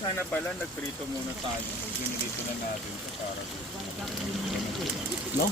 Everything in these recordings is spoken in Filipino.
sana pala nagprito muna tayo. Ginilito na natin ito para dito. No?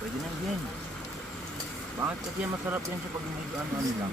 Pwede na yan. Bakit kasi masarap yan sa pag medyo ano-ano lang?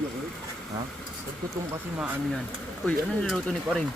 Ha? Pagtutong kasi maano yan. Uy, ano niluto ni Paring?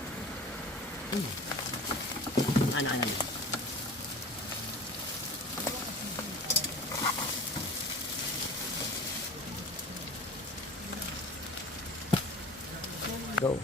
Ano? Go.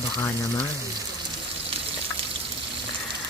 Baka naman.